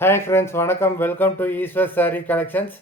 Hi friends, வணக்கம். Welcome to Eswar sari collections.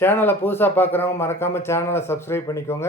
சேனலை புதுசாக பார்க்குறவங்க மறக்காமல் சேனலை சப்ஸ்கிரைப் பண்ணிக்கோங்க.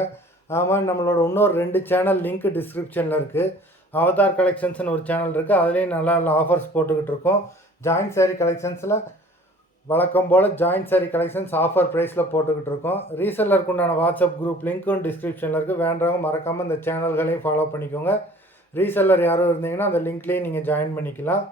ஆமாம், நம்மளோட இன்னொரு 2 சேனல் லிங்க் டிஸ்கிரிப்ஷனில் இருக்குது. அவதார் கலெக்ஷன்ஸ்னு ஒரு சேனல் இருக்குது, அதுலேயும் நல்லா நல்ல ஆஃபர்ஸ் போட்டுக்கிட்டு இருக்கோம். ஜாயின்ட் சாரீ கலெக்ஷன்ஸில் வழக்கம் போல் ஜாயின்ட் சாரீ கலெக்ஷன்ஸ் ஆஃபர் ப்ரைஸில் போட்டுக்கிட்டு இருக்கோம். ரீசெல்லருக்கு உண்டான வாட்ஸ்அப் குரூப் லிங்க்கும் டிஸ்கிரிப்ஷனில் இருக்குது. வேண்டவங்க மறக்காமல் இந்த சேனல்களையும் ஃபாலோ பண்ணிக்கோங்க. ரீசெல்லர் யாரும் இருந்தீங்கன்னா அந்த லிங்க்லேயும் நீங்கள் ஜாயின் பண்ணிக்கலாம்.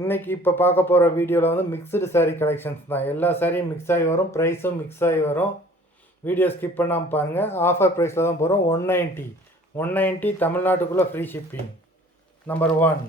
இன்றைக்கி இப்போ பார்க்க போகிற வீடியோவில் வந்து மிக்சடு சாரீ கலெக்ஷன்ஸ் தான். எல்லா சாரியும் மிக்ஸ் ஆகி வரும், ப்ரைஸும் மிக்ஸ் ஆகி வரும். வீடியோ ஸ்கிப் பண்ணாமல் பாருங்கள். ஆஃபர் ப்ரைஸில் தான் போகிறோம். 190 தமிழ்நாட்டுக்குள்ளே ஃப்ரீ ஷிப்பிங். நம்பர் 1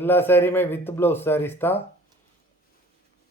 எல்லா சாரியுமே வித் ப்ளவுஸ் சாரீஸ் தான்.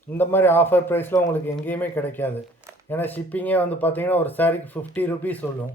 இந்த மாதிரி ஆஃபர் ப்ரைஸில் உங்களுக்கு எங்கேயுமே கிடைக்காது. ஏன்னா ஷிப்பிங்கே வந்து பார்த்தீங்கன்னா ஒரு சாரிக்கு 50 ருபீஸ் சொல்லும்.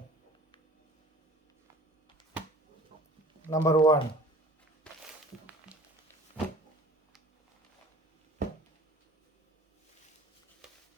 நம்பர் 1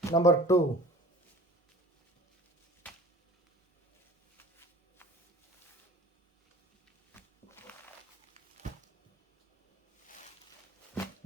நம்பர் 2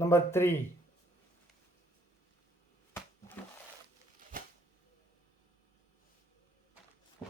நம்பர் 3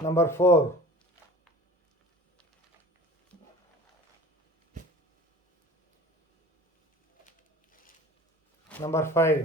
Number 4 Number 5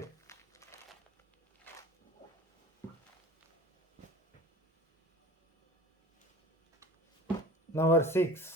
Number 6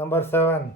Number 7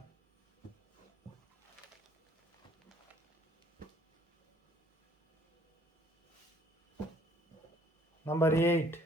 Number 8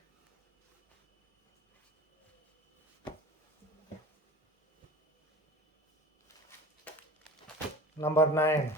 Number 9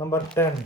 Number 10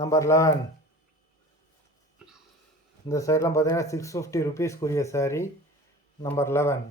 Number 11 இந்த சைட்லாம் பார்த்தீங்கன்னா 650 ருபீஸ்க்குரிய சாரீ. நம்பர் 11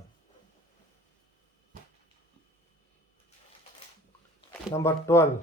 நம்பர் 12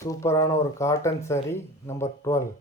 சூப்பரான ஒரு காட்டன் சாரீ. நம்பர் 12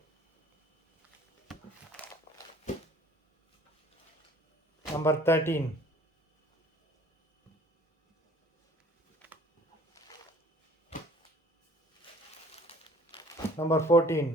நம்பர் 13 நம்பர் 14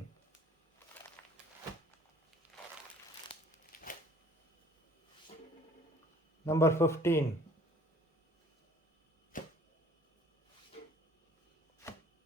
Number 15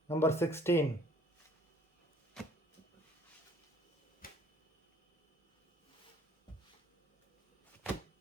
Number 16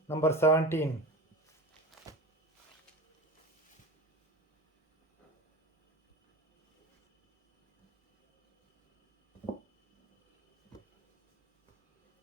Number 17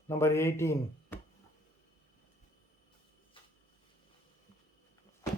Number 18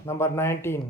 Number 19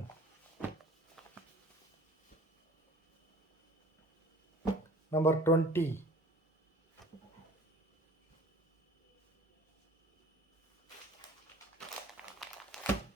Number 20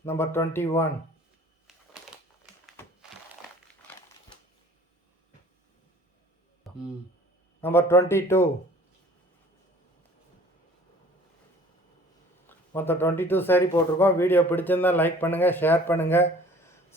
Number 21 Number 22 மொத்தம் 22 சாரீ போட்டிருக்கோம். வீடியோ பிடிச்சிருந்தால் லைக் பண்ணுங்கள், ஷேர் பண்ணுங்கள்.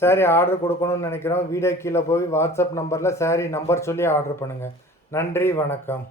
சாரீ ஆர்டர் கொடுக்கணும்னு நினைக்கிறோம். வீடியோ கீழே போய் வாட்ஸ்அப் நம்பரில் சாரீ நம்பர் சொல்லி ஆர்டர் பண்ணுங்கள். நன்றி, வணக்கம்.